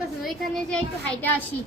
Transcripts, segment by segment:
পছন্দ, ওইখানে যে একটু হাইটা আসি।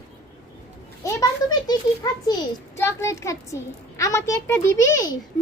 এই বান্ধবী তুই কি খাচ্ছিস? চকলেট খাচ্ছি। আমাকে একটা দিবি?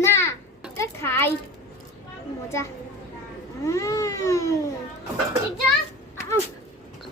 না। একটা খাই, মজা। এটা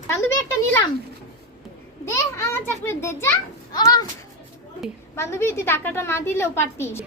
বান্ধবী একটা নিলাম। দে আমার চকলেট দে যা। আহ! বান্ধবী তুই টাকাটা না দিলেও পারতিস।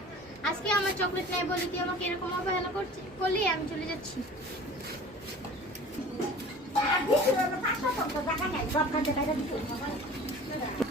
আজকে আমার চকলেট নাই বলে তুই আমাকে এরকম অবহেলা করলি, আমি চলে যাচ্ছি।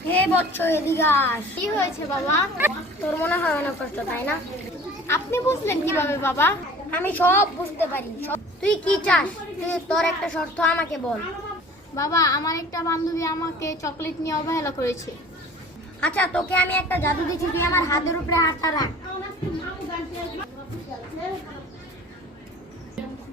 হে বচ্চ এদিকে আস। কি হয়েছে বাবা? তোর মনে হয় অনেক কষ্ট তাই না? আপনি বুঝলেন কিভাবে বাবা? আমি সব বুঝতে পারি। তুই কি চাস? তুই তোর একটা শর্ত আমাকে বল। বাবা, আমার একটা বান্ধবী আমাকে চকলেট নিয়ে অবহেলা করেছে। আচ্ছা, তোকে আমি একটা জাদু দিচ্ছি, তুই আমার হাতের উপরে হাতটা রাখ।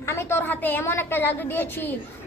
আমি তোর হাতে এমন একটা জাদু দিয়েছি,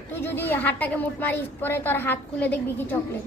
তুই যদি হাতটাকে মুঠ মারিস, পরে তোর হাত খুলে দেখবি কি চকলেট।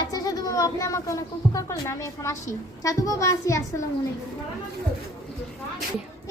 আচ্ছা সাধু বাবা, আপনি আমাকে অনেক উপকার করলেন, আমি এখন আসি। সাধু বাবা আসি, আসসালামু আলাইকুম।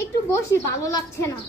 একটু বসি, ভালো লাগছে না।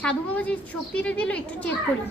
সাধু বাবা যে শক্তিটা দিল, একটু চেক করি।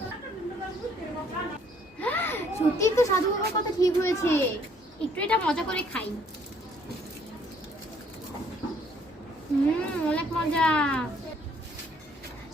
সত্যি তো সাধু বাবার কথা ঠিক হয়েছে, একটু এটা মজা করে খাই। অনেক মজা।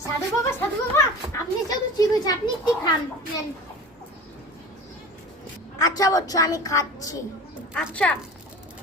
সাধু বাবা, সাধু বাবা, আপনি জাদু ঠিক হয়েছে, আপনি একটু খান, নেন। আচ্ছা বচ্চ, আমি খাচ্ছি। আচ্ছা,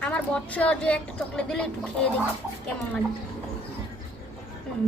আমার বচ্চ যে একটা চকলেট দিলে একটু খেয়ে দেখি কেমন লাগে।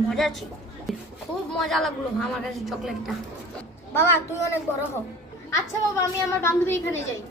মজা ছিল, খুব মজা লাগলো আমার কাছে চকলেটটা। বাবা তুই অনেক বড় হও। আচ্ছা বাবা, আমি আমার বান্ধবী এখানে যাই।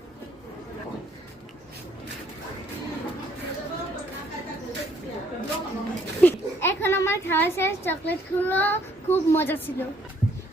এখন আমার খাওয়া শেষ, চকলেট গুলো খুব মজা ছিল।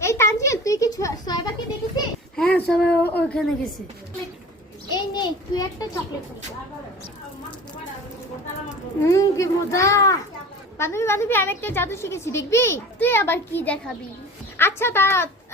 এই তানজিল, তুই কি সোয়েবাকে দেখেছিস? হ্যাঁ, সবাই ওখানে গেছে। এই নে, তুই একটা চকলেট। কি মজা। বান্ধবী বান্ধবী, আমি একটা জাদু শিখেছি, দেখবি? তুই আবার কি দেখাবি? আচ্ছা তা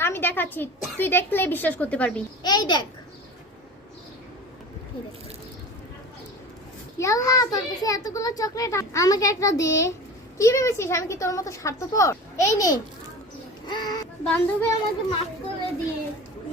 আমি দেখাচ্ছি, তুই দেখলে বিশ্বাস করতে পারবি। এই দেখ, এই দেখ। ইয়াল্লা, তোর কাছে এতগুলো চকলেট, আমাকে একটা দে। কি ভেবেছিস আমি কি তোর মতো স্বার্থপর? এই নে। বান্ধবী আমাকে মাফ করে দিয়ে।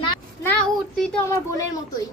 না না, উঠ, তুই তো আমার বোনের মতোই।